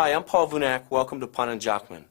Hi, I'm Paul Vunak. Welcome to Pananjakman.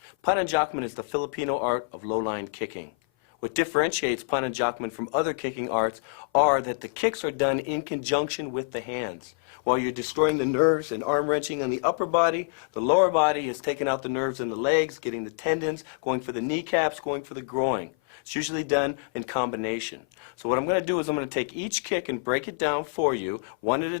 Pananjakman is the Filipino art of low-line kicking. What differentiates Pananjakman from other kicking arts are that the kicks are done in conjunction with the hands. While you're destroying the nerves and arm wrenching on the upper body, the lower body is taking out the nerves in the legs, getting the tendons, going for the kneecaps, going for the groin. It's usually done in combination. So what I'm going to do is I'm going to take each kick and break it down for you one at a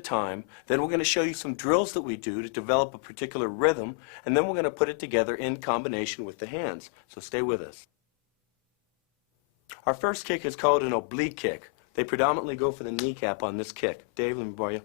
time. Then we're going to show you some drills that we do to develop a particular rhythm, and then we're going to put it together in combination with the hands. So stay with us. Our first kick is called an oblique kick. They predominantly go for the kneecap on this kick. Dave, let me borrow you.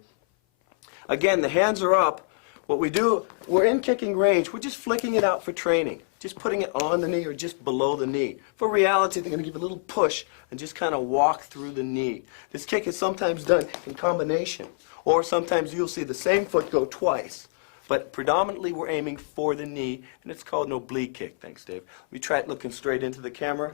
Again, the hands are up. What we do, we're in kicking range. We're just flicking it out for training. Just putting it on the knee or just below the knee. For reality, they're going to give a little push and just kind of walk through the knee. This kick is sometimes done in combination. Or sometimes you'll see the same foot go twice. But predominantly we're aiming for the knee, and it's called an oblique kick. Thanks, Dave. Let me try it looking straight into the camera.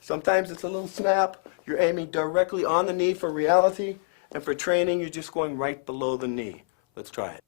Sometimes it's a little snap. You're aiming directly on the knee for reality. And for training, you're just going right below the knee. Let's try it.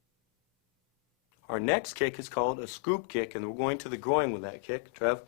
Our next kick is called a scoop kick, and we're going to the groin with that kick. Trev?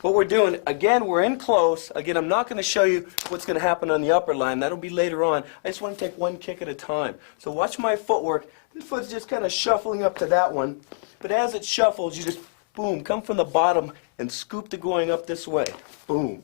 What we're doing, again, we're in close. Again, I'm not going to show you what's going to happen on the upper line. That'll be later on. I just want to take one kick at a time. So watch my footwork. This foot's just kind of shuffling up to that one. But as it shuffles, you just, boom, come from the bottom and scoop the groin up this way. Boom.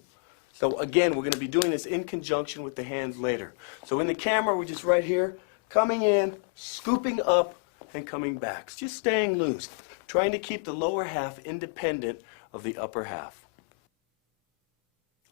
So again, we're going to be doing this in conjunction with the hands later. So in the camera, we're just right here, coming in, scooping up, and coming back. It's just staying loose, trying to keep the lower half independent of the upper half.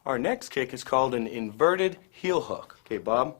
Our next kick is called an inverted heel hook. Okay, Bob?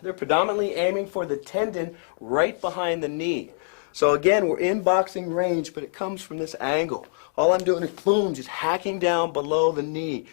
They're predominantly aiming for the tendon right behind the knee. So again, we're in boxing range, but it comes from this angle. All I'm doing is, boom, just hacking down below the knee.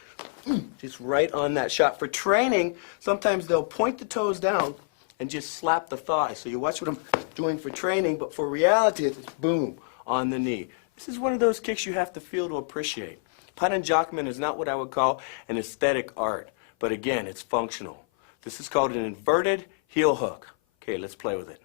Just right on that shot. For training, sometimes they'll point the toes down and just slap the thigh. So you watch what I'm doing for training, but for reality, it's boom, on the knee. This is one of those kicks you have to feel to appreciate. Pananjakman is not what I would call an aesthetic art, but again, it's functional. This is called an inverted heel hook. Okay, let's play with it.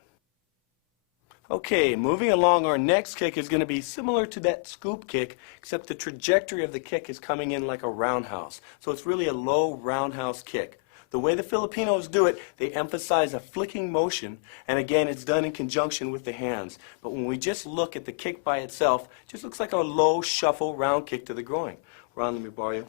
Okay, moving along, our next kick is going to be similar to that scoop kick, except the trajectory of the kick is coming in like a roundhouse. So it's really a low roundhouse kick. The way the Filipinos do it, they emphasize a flicking motion, and again, it's done in conjunction with the hands. But when we just look at the kick by itself, it just looks like a low shuffle round kick to the groin. Ron, let me borrow you.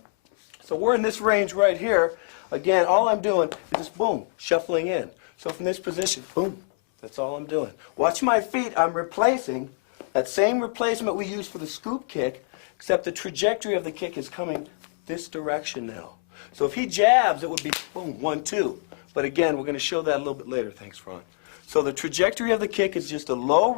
So we're in this range right here. Again, all I'm doing is just boom, shuffling in. So from this position, boom. That's all I'm doing. Watch my feet. I'm replacing that same replacement we used for the scoop kick, except the trajectory of the kick is coming this direction now. So if he jabs, it would be boom, 1, 2. But again, we're going to show that a little bit later. Thanks, Ron. So the trajectory of the kick is just a low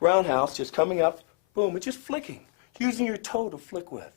roundhouse, just coming up, boom, it's just flicking, using your toe to flick with.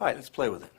All right, let's play with it.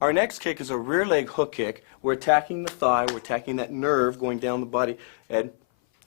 Our next kick is a rear leg hook kick. We're attacking the thigh. We're attacking that nerve going down the body. And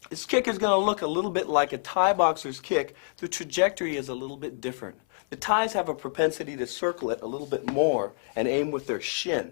this kick is going to look a little bit like a Thai boxer's kick. The trajectory is a little bit different. The Thais have a propensity to circle it a little bit more and aim with their shin.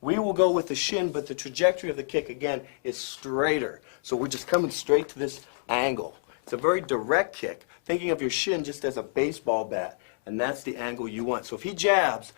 We will go with the shin, but the trajectory of the kick, again, is straighter. So we're just coming straight to this angle. It's a very direct kick, thinking of your shin just as a baseball bat, and that's the angle you want. So if he jabs,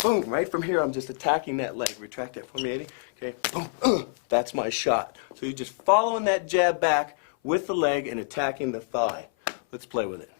boom, right from here, I'm just attacking that leg. Retract that for me, Eddie. Okay, boom, that's my shot. So you're just following that jab back with the leg and attacking the thigh. Let's play with it.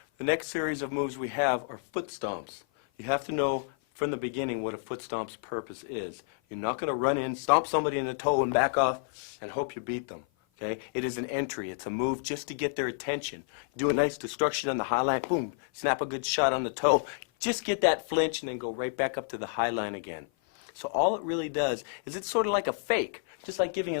The next series of moves we have are foot stomps. You have to know from the beginning what a foot stomp's purpose is. You're not going to run in, stomp somebody in the toe and back off and hope you beat them. Okay? It is an entry. It's a move just to get their attention. Do a nice destruction on the high line, boom, snap a good shot on the toe. Just get that flinch and then go right back up to the high line again. So all it really does is it's sort of like a fake, just like giving a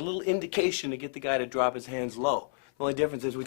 little indication to get the guy to drop his hands low. The only difference is we're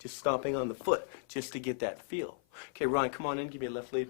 just stomping on the foot just to get that feel. Okay, Ryan, come on in, give me a left lead.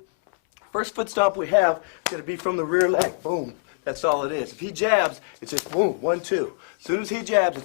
First foot stomp we have is going to be from the rear leg. Boom. That's all it is. If he jabs, it's just boom, 1, 2. As soon as he jabs,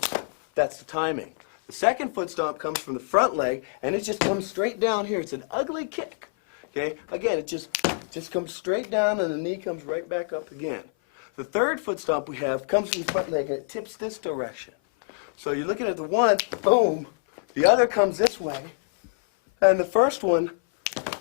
that's the timing. The second foot stomp comes from the front leg, and it just comes straight down here. It's an ugly kick. Okay? Again, it just comes straight down, and the knee comes right back up again. The third foot stomp we have comes from the front leg, and it tips this direction. So you're looking at the one, boom, the other comes this way, and the first one,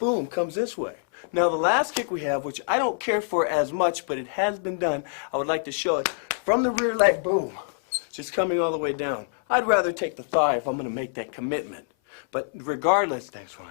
boom, comes this way. Now the last kick we have, which I don't care for as much, but it has been done, I would like to show it. From the rear leg, boom, just coming all the way down. I'd rather take the thigh if I'm going to make that commitment. But regardless, thanks Ron,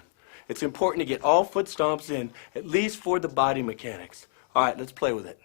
it's important to get all foot stomps in, at least for the body mechanics. All right, let's play with it.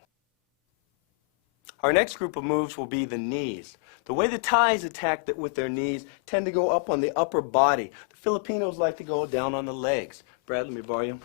Our next group of moves will be the knees. The way the Thais attack with their knees tend to go up on the upper body. The Filipinos like to go down on the legs. Brad, let me borrow you.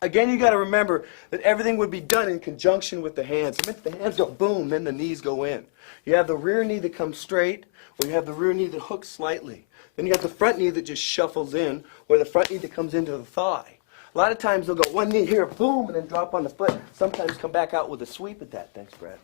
Again, you got to remember that everything would be done in conjunction with the hands. If the hands go boom, then the knees go in. You have the rear knee that comes straight, or you have the rear knee that hooks slightly. Then you have the front knee that just shuffles in, or the front knee that comes into the thigh. A lot of times they'll go one knee here, boom, and then drop on the foot. Sometimes come back out with a sweep at that. Thanks, Brad.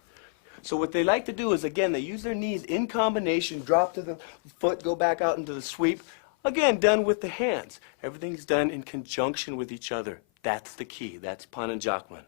So what they like to do is, again, they use their knees in combination, drop to the foot, go back out into the sweep. Again, done with the hands. Everything's done in conjunction with each other. That's the key. That's Pananjakman.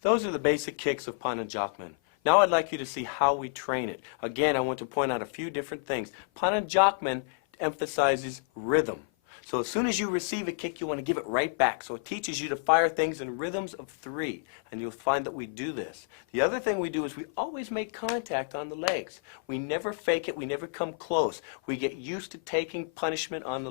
Those are the basic kicks of Pananjakman. Now I'd like you to see how we train it. Again, I want to point out a few different things. Pananjakman emphasizes rhythm. So as soon as you receive a kick, you want to give it right back. So it teaches you to fire things in rhythms of 3, and you'll find that we do this. The other thing we do is we always make contact on the legs. We never fake it. We never come close. We get used to taking punishment on the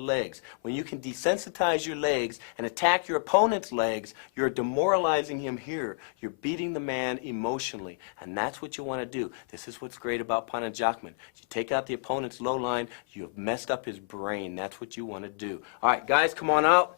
legs. When you can desensitize your legs and attack your opponent's legs, you're demoralizing him here. You're beating the man emotionally, and that's what you want to do. This is what's great about Pananjakman. You take out the opponent's low line, you have messed up his brain. That's what you want to do. All right, guys, come on out.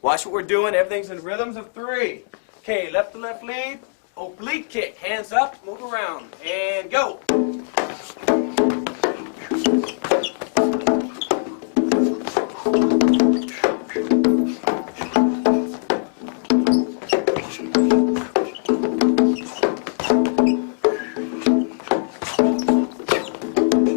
Watch what we're doing. Everything's in rhythms of 3. Okay, left to left lead, oblique kick, hands up, move around, and go.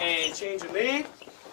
And change your lead,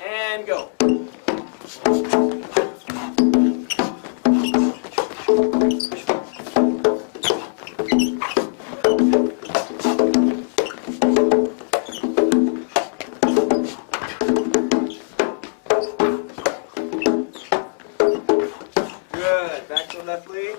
and go. Left lead.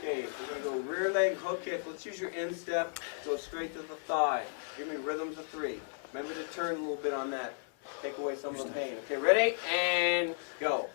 Okay, we're going to go rear leg hook kick. Let's use your instep. Go straight to the thigh. Give me rhythms of 3. Remember to turn a little bit on that. Take away some of the pain. Okay, ready? And go.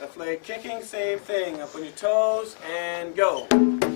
Left leg kicking, same thing. Up on your toes and go. And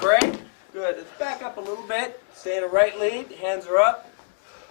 break. Good. Let's back up a little bit. Stay in a right lead. Hands are up.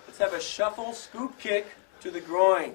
Let's have a shuffle scoop kick to the groin.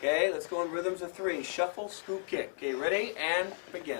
Okay, let's go in rhythms of 3. Shuffle, scoop kick. Okay, ready? And begin.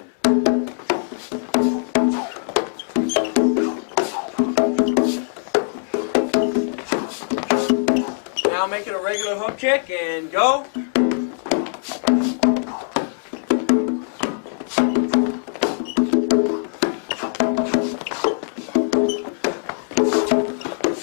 Now make it a regular hook kick and go.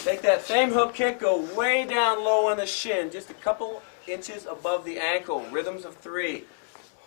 Take that same hook kick, go way down low on the shin, just a couple inches above the ankle. Rhythms of 3.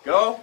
Go.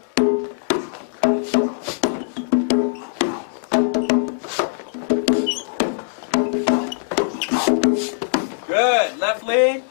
Good. Left lead.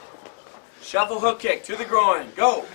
Shuffle hook kick to the groin. Go.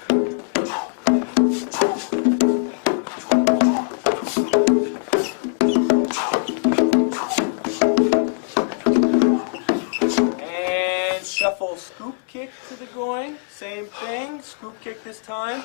And shuffle scoop kick to the groin. Same thing. Scoop kick this time.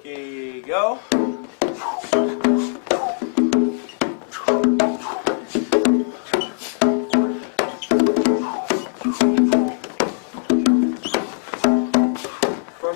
Okay, go.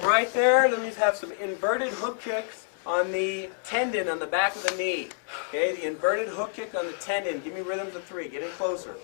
Right there, let me have some inverted hook kicks on the tendon on the back of the knee. Okay, the inverted hook kick on the tendon. Give me rhythms of 3. Get in closer.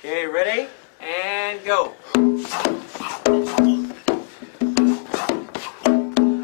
Okay, ready? And go.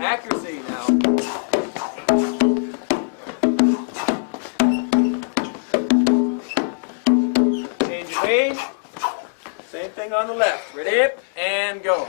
Accuracy now. Change your weight. Same thing on the left. Ready? And go.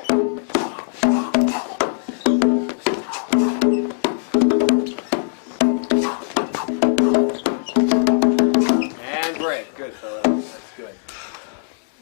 And break. Good, fella. That's good.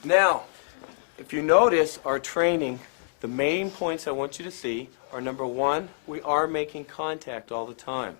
Now, if you notice our training, the main points I want you to see are, number 1, we are making contact all the time.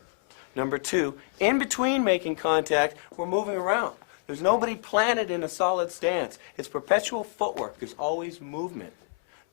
Number 2, in between making contact, we're moving around. There's nobody planted in a solid stance. It's perpetual footwork. There's always movement.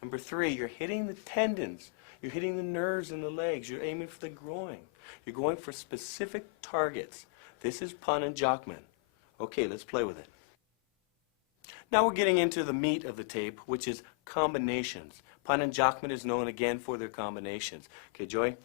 Number 3, you're hitting the tendons. You're hitting the nerves in the legs. You're aiming for the groin. You're going for specific targets. This is Pananjakman. Okay, let's play with it. Now we're getting into the meat of the tape, which is combinations. Pananjakman is known again for their combinations. Okay, Joey?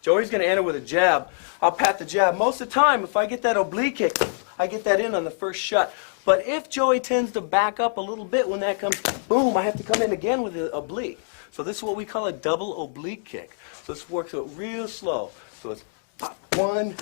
Joey's going to enter with a jab. I'll pat the jab. Most of the time, if I get that oblique kick, I get that in on the first shot. But if Joey tends to back up a little bit when that comes, boom, I have to come in again with the oblique. So this is what we call a double oblique kick. So this works out real slow. So it's pop, 1,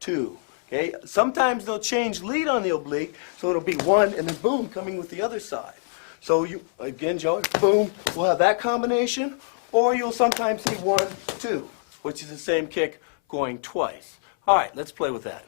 2. Okay? Sometimes they'll change lead on the oblique, so it'll be 1 and then boom, coming with the other side. So you, again, Joey, boom, we'll have that combination, or you'll sometimes see 1, 2, which is the same kick going twice. All right, let's play with that.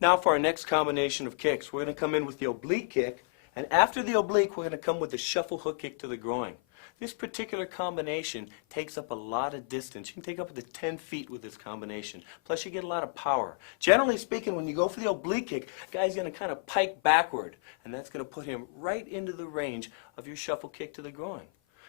Now for our next combination of kicks, we're going to come in with the oblique kick, and after the oblique, we're going to come with the shuffle hook kick to the groin. This particular combination takes up a lot of distance. You can take up to 10 feet with this combination. Plus, you get a lot of power. Generally speaking, when you go for the oblique kick, the guy's going to kind of pike backward, and that's going to put him right into the range of your shuffle kick to the groin.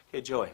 Okay, Joey.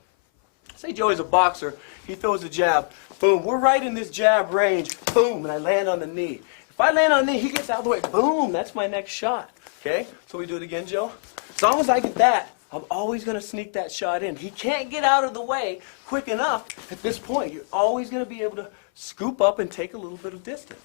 Say Joey's a boxer. He throws a jab. Boom. We're right in this jab range. Boom. And I land on the knee. If I land on the knee, he gets out of the way. Boom. That's my next shot. Okay? So we do it again, Joe. As long as I get that, I'm always going to sneak that shot in. He can't get out of the way quick enough at this point. You're always going to be able to scoop up and take a little bit of distance.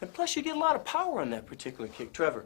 And plus, you get a lot of power on that particular kick. Trevor,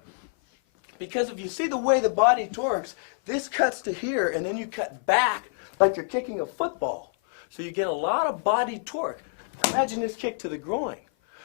Because if you see the way the body torques, this cuts to here and then you cut back like you're kicking a football. So you get a lot of body torque. Imagine this kick to the groin.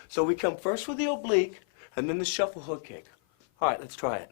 So we come first with the oblique and then the shuffle hook kick. All right, let's try it.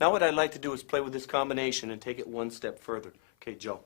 Now what I'd like to do is play with this combination and take it one step further. Okay, Joe.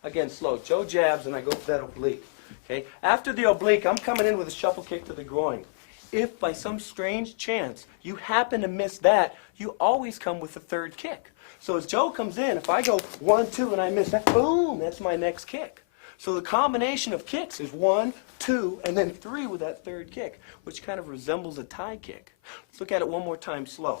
Again, slow. Joe jabs and I go for that oblique. Okay? After the oblique, I'm coming in with a shuffle kick to the groin. If by some strange chance you happen to miss that, you always come with the third kick. So as Joe comes in, if I go 1, 2 and I miss that, boom, that's my next kick. So the combination of kicks is 1, 2, and then 3 with that third kick, which kind of resembles a tie kick. Let's look at it one more time slow.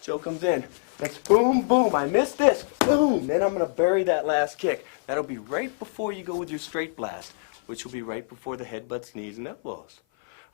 Joe comes in, next boom, boom, I missed this, boom, then I'm going to bury that last kick. That'll be right before you go with your straight blast, which will be right before the headbutts, knees, and elbows.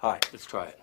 All right, let's try it.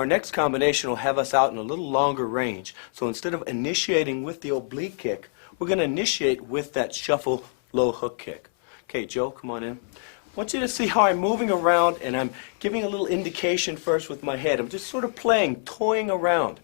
Our next combination will have us out in a little longer range. So instead of initiating with the oblique kick, we're going to initiate with that shuffle low hook kick. Okay, Joe, come on in. I want you to see how I'm moving around and I'm giving a little indication first with my head. I'm just sort of playing, toying around.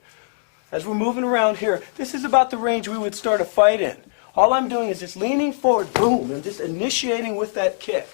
As we're moving around here, this is about the range we would start a fight in. All I'm doing is just leaning forward, boom, and just initiating with that kick.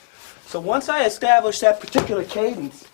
So once I establish that particular cadence,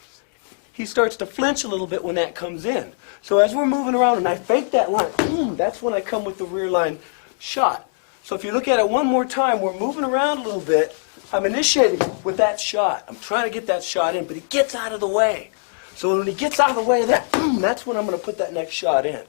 he starts to flinch a little bit when that comes in. So as we're moving around and I fake that line, boom, that's when I come with the rear line shot. So if you look at it one more time, we're moving around a little bit. I'm initiating with that shot. I'm trying to get that shot in, but he gets out of the way. So when he gets out of the way of that, boom, that's when I'm going to put that next shot in.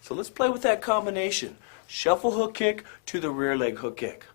So let's play with that combination. Shuffle hook kick to the rear leg hook kick.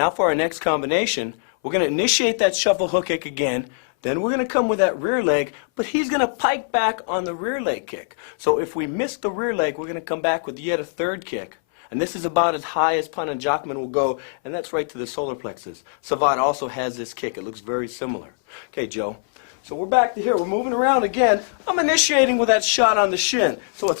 Now for our next combination, we're going to initiate that shuffle hook kick again. Then we're going to come with that rear leg, but he's going to pike back on the rear leg kick. So if we miss the rear leg, we're going to come back with yet a third kick. And this is about as high as Pananjakman will go, and that's right to the solar plexus. Savad also has this kick. It looks very similar. Okay, Joe. So we're back to here. We're moving around again. I'm initiating with that shot on the shin. So it's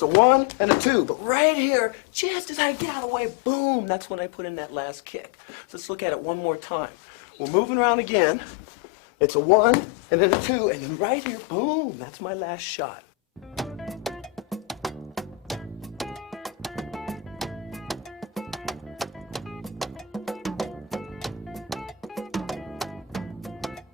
a 1 and a 2. But right here, just as I get out of the way, boom, that's when I put in that last kick. So let's look at it one more time. We're moving around again. It's a 1 and then a 2. And then right here, boom, that's my last shot.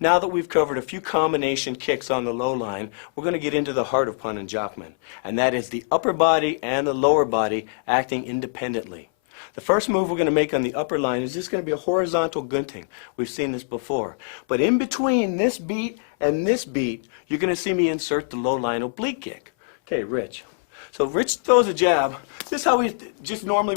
Now that we've covered a few combination kicks on the low line, we're going to get into the heart of Pananjakman, and that is the upper body and the lower body acting independently. The first move we're going to make on the upper line is just going to be a horizontal gunting. We've seen this before. But in between this beat and this beat, you're going to see me insert the low line oblique kick. Okay, Rich. So Rich throws a jab. This is how we just normally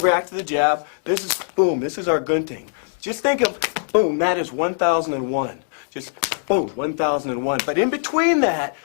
react to the jab. This is, boom, this is our gunting. Just think of, boom, that is 1001. Just, boom, 1001. But in between that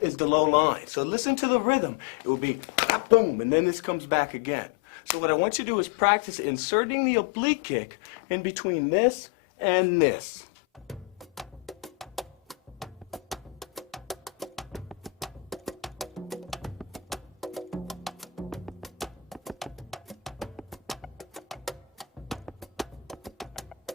is the low line. So listen to the rhythm. It will be, boom, and then this comes back again. So what I want you to do is practice inserting the oblique kick in between this and this.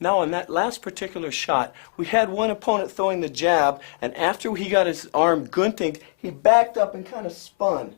Now on that last particular shot, we had one opponent throwing the jab, and after he got his arm gunting, he backed up and kind of spun.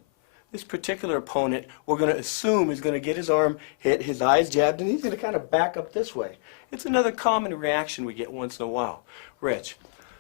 This particular opponent, we're going to assume is going to get his arm hit, his eyes jabbed, and he's going to kind of back up this way. It's another common reaction we get once in a while. Rich.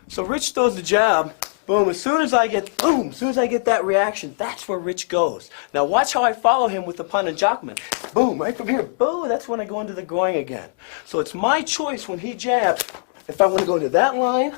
So Rich throws the jab, boom, as soon as I get that reaction, that's where Rich goes. Now watch how I follow him with the Pananjakman. Boom, right from here, boom, that's when I go into the going again. So it's my choice when he jabs, if I want to go into that line,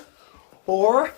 or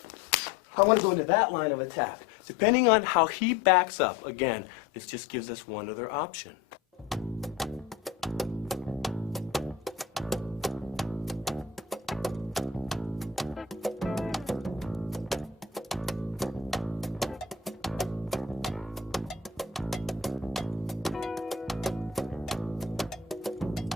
I want to go into that line of attack. Depending on how he backs up, again, this just gives us one other option.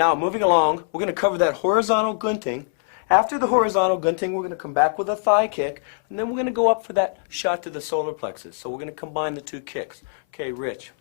Now, moving along, we're going to cover that horizontal gunting. After the horizontal gunting, we're going to come back with a thigh kick, and then we're going to go up for that shot to the solar plexus. So we're going to combine the two kicks. Okay, Rich.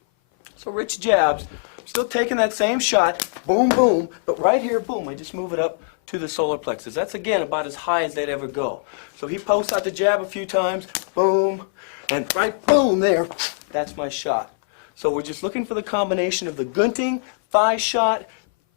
So Rich jabs, still taking that same shot, boom, boom, but right here, boom, I just move it up to the solar plexus. That's, again, about as high as they'd ever go. So he posts out the jab a few times, boom, and right, boom, there, that's my shot. So we're just looking for the combination of the gunting, thigh shot,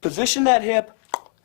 position that hip,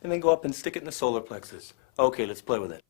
and then go up and stick it in the solar plexus. Okay, let's play with it.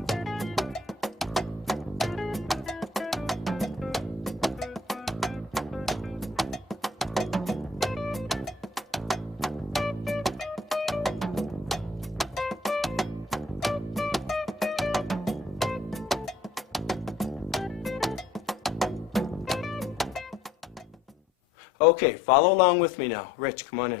Okay, follow along with me now. Rich, come on in.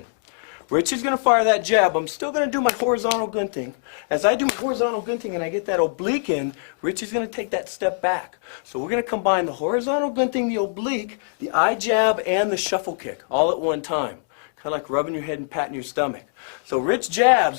Rich is going to fire that jab. I'm still going to do my horizontal gunting. As I do my horizontal gunting and I get that oblique in, Rich is going to take that step back. So we're going to combine the horizontal gunting, the oblique, the eye jab, and the shuffle kick all at one time. Kind of like rubbing your head and patting your stomach. So Rich jabs,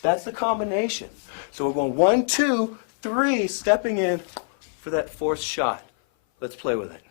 that's the combination. So we're going 1, 2, 3, stepping in for that fourth shot. Let's play with it.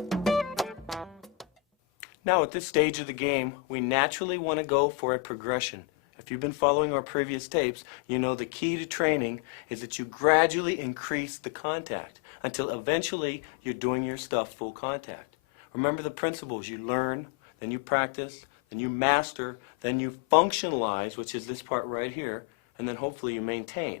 Now at this stage of the game, we naturally want to go for a progression. If you've been following our previous tapes, you know the key to training is that you gradually increase the contact until eventually you're doing your stuff full contact. Remember the principles. You learn, then you practice, then you master, then you functionalize, which is this part right here, and then hopefully you maintain.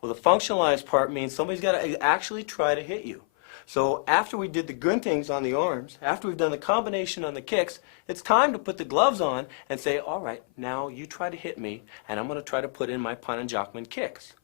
Well, the functionalize part means somebody's got to actually try to hit you. So after we did the guntings on the arms, after we've done the combination on the kicks, it's time to put the gloves on and say, all right, now you try to hit me, and I'm going to try to put in my Pananjakman kicks.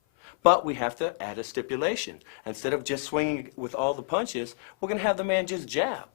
But we have to add a stipulation. Instead of just swinging with all the punches, we're going to have the man just jab.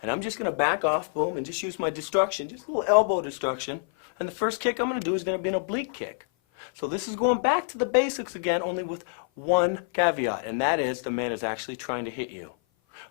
And I'm just going to back off, boom, and just use my destruction, just a little elbow destruction. And the first kick I'm going to do is going to be an oblique kick. So this is going back to the basics again, only with one caveat, and that is the man is actually trying to hit you.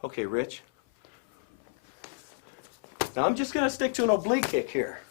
Okay, Rich. Now I'm just going to stick to an oblique kick here.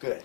Good.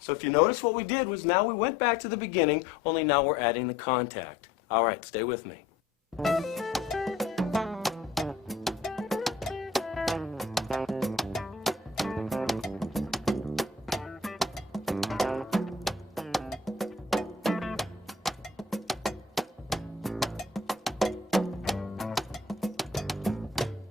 So if you notice what we did was now we went back to the beginning, only now we're adding the contact. All right, stay with me.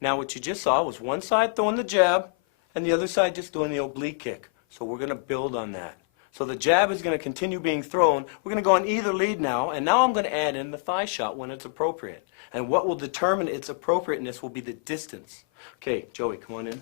Now what you just saw was one side throwing the jab and the other side just doing the oblique kick. So we're going to build on that. So the jab is going to continue being thrown. We're going to go on either lead now, and now I'm going to add in the thigh shot when it's appropriate. And what will determine its appropriateness will be the distance. Okay, Joey, come on in.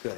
Good.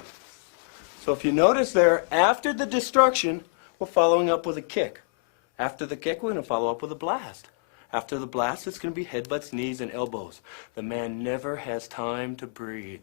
So if you notice there, after the destruction, we're following up with a kick. After the kick, we're going to follow up with a blast. After the blast, it's going to be headbutts, knees, and elbows. The man never has time to breathe.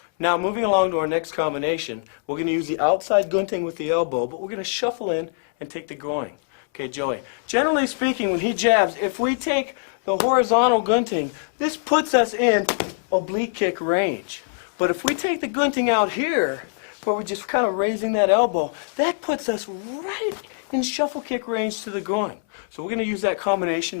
Now moving along to our next combination, we're going to use the outside gunting with the elbow, but we're going to shuffle in and take the groin. Okay, Joey. Generally speaking, when he jabs, if we take the horizontal gunting, this puts us in oblique kick range. But if we take the gunting out here, where we're just kind of raising that elbow, that puts us right in shuffle kick range to the groin. So we're going to use that combination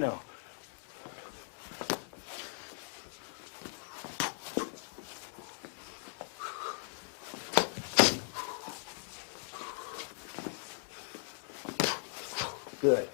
now. Good.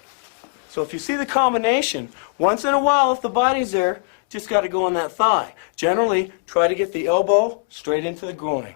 So if you see the combination, once in a while, if the body's there, just got to go on that thigh. Generally, try to get the elbow straight into the groin.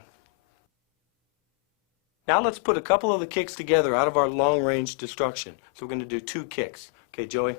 Now let's put a couple of the kicks together out of our long-range destruction. So we're going to do 2 kicks. Okay, Joey?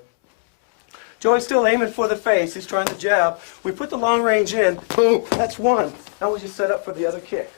Joey's still aiming for the face. He's trying to jab. We put the long range in. Boom. That's 1. Now we just set up for the other kick.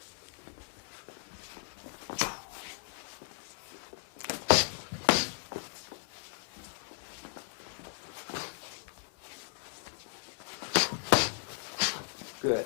Good.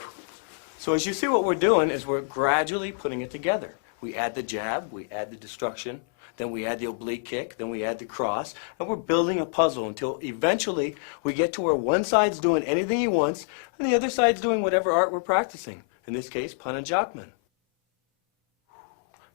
So as you see, what we're doing is we're gradually putting it together. We add the jab, we add the destruction, then we add the oblique kick, then we add the cross, and we're building a puzzle until eventually we get to where one side's doing anything he wants and the other side's doing whatever art we're practicing. In this case, Pananjakman.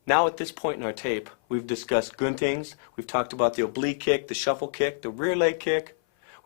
Now at this point in our tape, we've discussed guntings, we've talked about the oblique kick, the shuffle kick, the rear leg kick,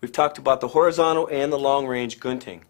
we've talked about the horizontal and the long range gunting.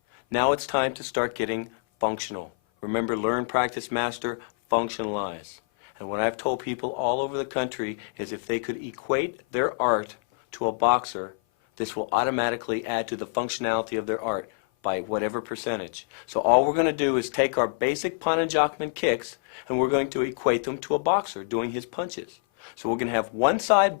Now it's time to start getting functional. Remember, learn, practice, master, functionalize. And what I've told people all over the country is if they could equate their art to a boxer, this will automatically add to the functionality of their art by whatever percentage. So all we're going to do is take our basic Pananjakman kicks and we're going to equate them to a boxer doing his punches. So we're going to have one side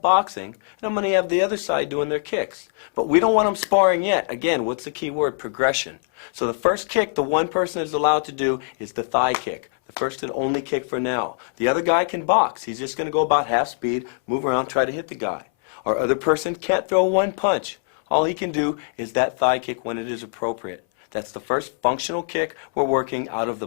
boxing, and I'm going to have the other side doing their kicks. But we don't want them sparring yet. Again, what's the key word? Progression. So the first kick the one person is allowed to do is the thigh kick. The first and only kick for now. The other guy can box. He's just going to go about half speed, move around, try to hit the guy. Our other person can't throw one punch. All he can do is that thigh kick when it is appropriate. That's the first functional kick we're working out of the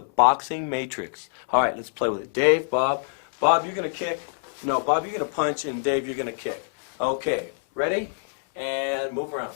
boxing matrix. All right, let's play with it. Dave, Bob. Bob, you're going to kick. No, Bob, you're going to punch, and Dave, you're going to kick. Okay, ready? And move around.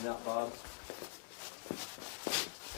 In out, Bob.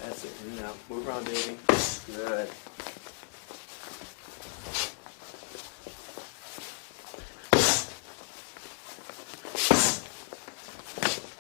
That's it. In out. Move around, Davey. Good.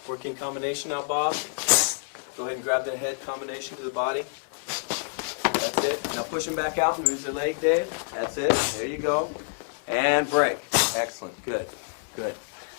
Working combination now, Bob. Go ahead and grab the head combination to the body. That's it. Now push him back out and move the leg, Dave. That's it. There you go. And break. Excellent. Good. Good.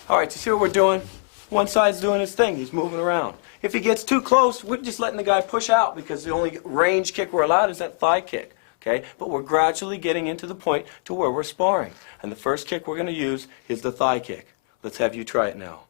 All right, you see what we're doing? One side's doing his thing. He's moving around. If he gets too close, we're just letting the guy push out because the only range kick we're allowed is that thigh kick. Okay? But we're gradually getting into the point to where we're sparring. And the first kick we're going to use is the thigh kick. Let's have you try it now.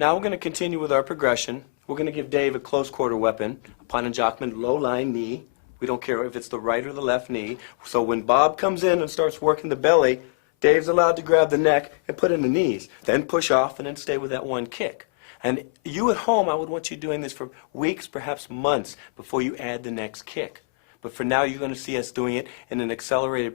Now we're going to continue with our progression. We're going to give Dave a close quarter weapon, a Pananjakman low line knee. We don't care if it's the right or the left knee. So when Bob comes in and starts working the belly, Dave's allowed to grab the neck and put in the knees, then push off and then stay with that one kick. And you at home, I would want you doing this for weeks, perhaps months, before you add the next kick. But for now, you're going to see us doing it in an accelerated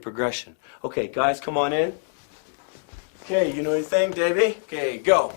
progression. Okay, guys, come on in. Okay, you know your thing, Davey? Okay, go.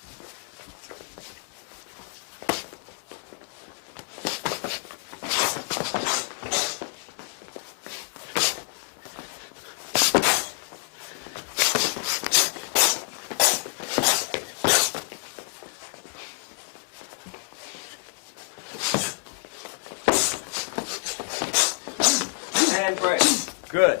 And break. Good.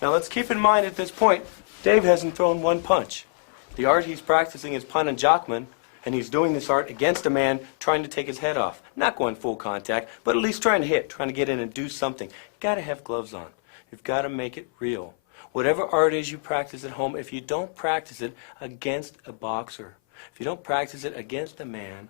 Now let's keep in mind at this point, Dave hasn't thrown one punch. The art he's practicing is Pananjakman, and he's doing this art against a man trying to take his head off. Not going full contact, but at least trying to hit, trying to get in and do something. You've got to have gloves on. You've got to make it real. Whatever art is you practice at home, if you don't practice it against a boxer, if you don't practice it against a man,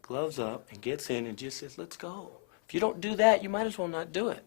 gloves up and gets in and just says, let's go. If you don't do that, you might as well not do it.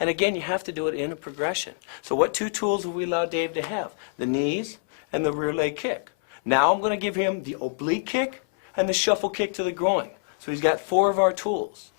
And again, you have to do it in a progression. So what two tools have we allowed Dave to have? The knees and the rear leg kick. Now I'm going to give him the oblique kick and the shuffle kick to the groin. So he's got 4 of our tools.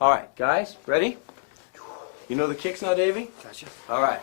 All right, guys, ready? You know the kicks now, Davey? Gotcha. All right.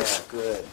Yeah, good.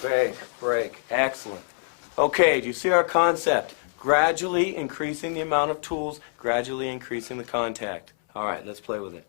Break, break. Excellent. Okay, do you see our concept? Gradually increasing the amount of tools, gradually increasing the contact. All right, let's play with it.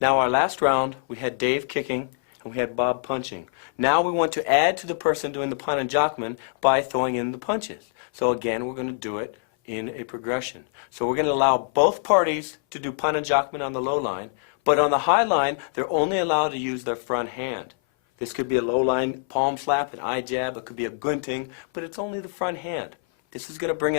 Now our last round, we had Dave kicking and we had Bob punching. Now we want to add to the person doing the Pananjakman by throwing in the punches. So again, we're going to do it in a progression. So we're going to allow both parties to do Pananjakman on the low line, but on the high line, they're only allowed to use their front hand. This could be a low line palm slap, an eye jab, it could be a gunting, but it's only the front hand. This is going to bring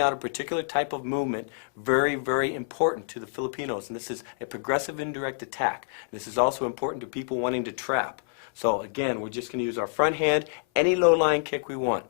out a particular type of movement, very, very important to the Filipinos, and this is a progressive indirect attack. This is also important to people wanting to trap. So again, we're just going to use our front hand, any low line kick we want.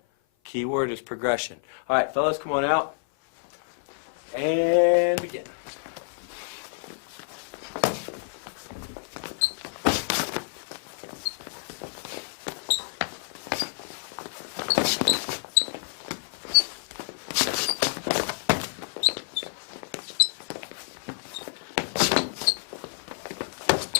Key word is progression. All right, fellas, come on out. And begin.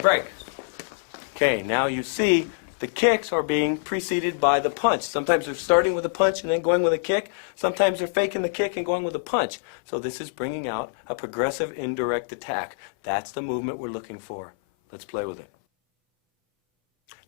Break. Okay, now you see The kicks are being preceded by the punch. Sometimes they're starting with a punch and then going with a kick. Sometimes they're faking the kick and going with a punch. So this is bringing out a progressive indirect attack. That's the movement we're looking for. Let's play with it.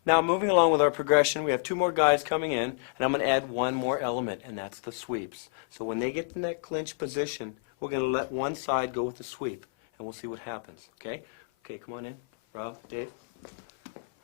Now moving along with our progression, we have two more guys coming in, and I'm going to add one more element, and that's the sweeps. So when they get in that clinch position, we're going to let one side go with the sweep, and we'll see what happens. Okay? Okay, come on in. Rob, Dave.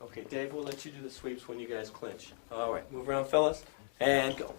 Okay, Dave, we'll let you do the sweeps when you guys clinch. All right, move around, fellas, and go.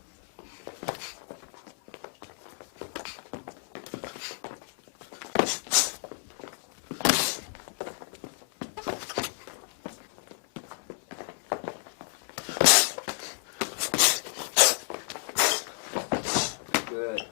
Good.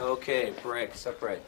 Okay, break, separate.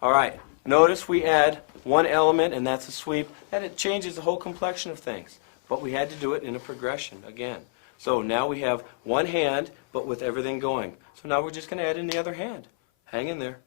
All right, notice we add one element, and that's a sweep, and it changes the whole complexion of things. But we had to do it in a progression again. So now we have one hand, but with everything going. So now we're just going to add in the other hand. Hang in there.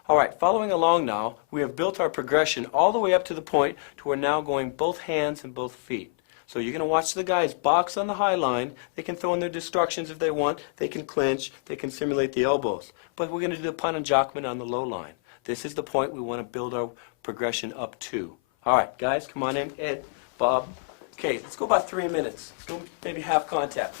All right, following along now, we have built our progression all the way up to the point to where now going both hands and both feet. So you're going to watch the guys box on the high line. They can throw in their destructions if they want. They can clinch. They can simulate the elbows. But we're going to do the Pananjakman on the low line. This is the point we want to build our progression up to. All right, guys, come on in. Ed, Bob. Okay, let's go about 3 minutes. Let's go maybe half contact.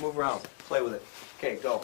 Move around. Play with it. Okay, go.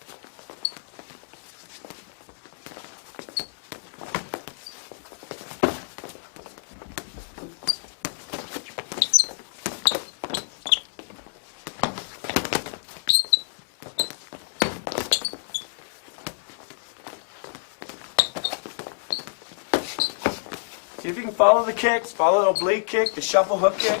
See if you can follow the kicks, follow the oblique kick, the shuffle hook kick.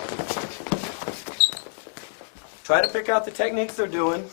Try to pick out the techniques they're doing.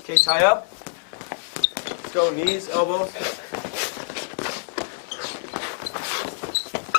Okay, tie up. Let's go, knees, elbows.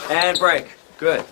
And break. Good.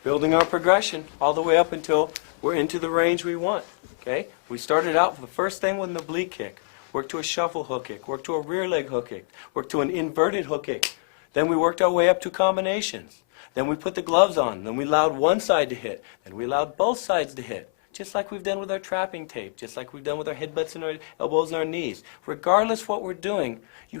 Building our progression all the way up until we're into the range we want. Okay? We started out with the first thing with an oblique kick. Worked to a shuffle hook kick. Worked to a rear leg hook kick. Worked to an inverted hook kick. Then we worked our way up to combinations. Then we put the gloves on. Then we allowed one side to hit. Then we allowed both sides to hit. Just like we've done with our trapping tape. Just like we've done with our headbutts and our elbows and our knees. Regardless what we're doing, you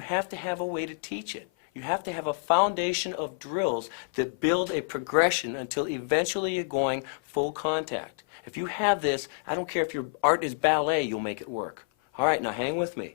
have to have a way to teach it. You have to have a foundation of drills that build a progression until eventually you're going full contact. If you have this, I don't care if your art is ballet, you'll make it work. All right, now hang with me.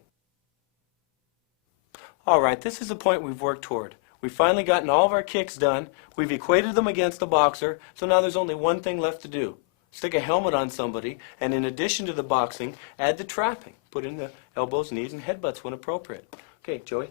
All right, this is the point we've worked toward. We've finally gotten all of our kicks done. We've equated them against the boxer, so now there's only one thing left to do. Stick a helmet on somebody, and in addition to the boxing, add the trapping. Put in the elbows, knees, and headbutts when appropriate. Okay, Joey.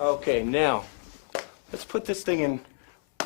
Okay, now, let's put this thing in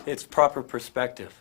its proper perspective.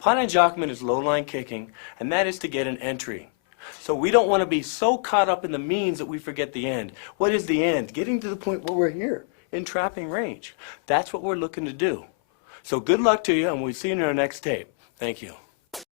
Pananjakman is low-line kicking, and that is to get an entry. So we don't want to be so caught up in the means that we forget the end. What is the end? Getting to the point where we're here, in trapping range. That's what we're looking to do. So good luck to you, and we'll see you in our next tape. Thank you.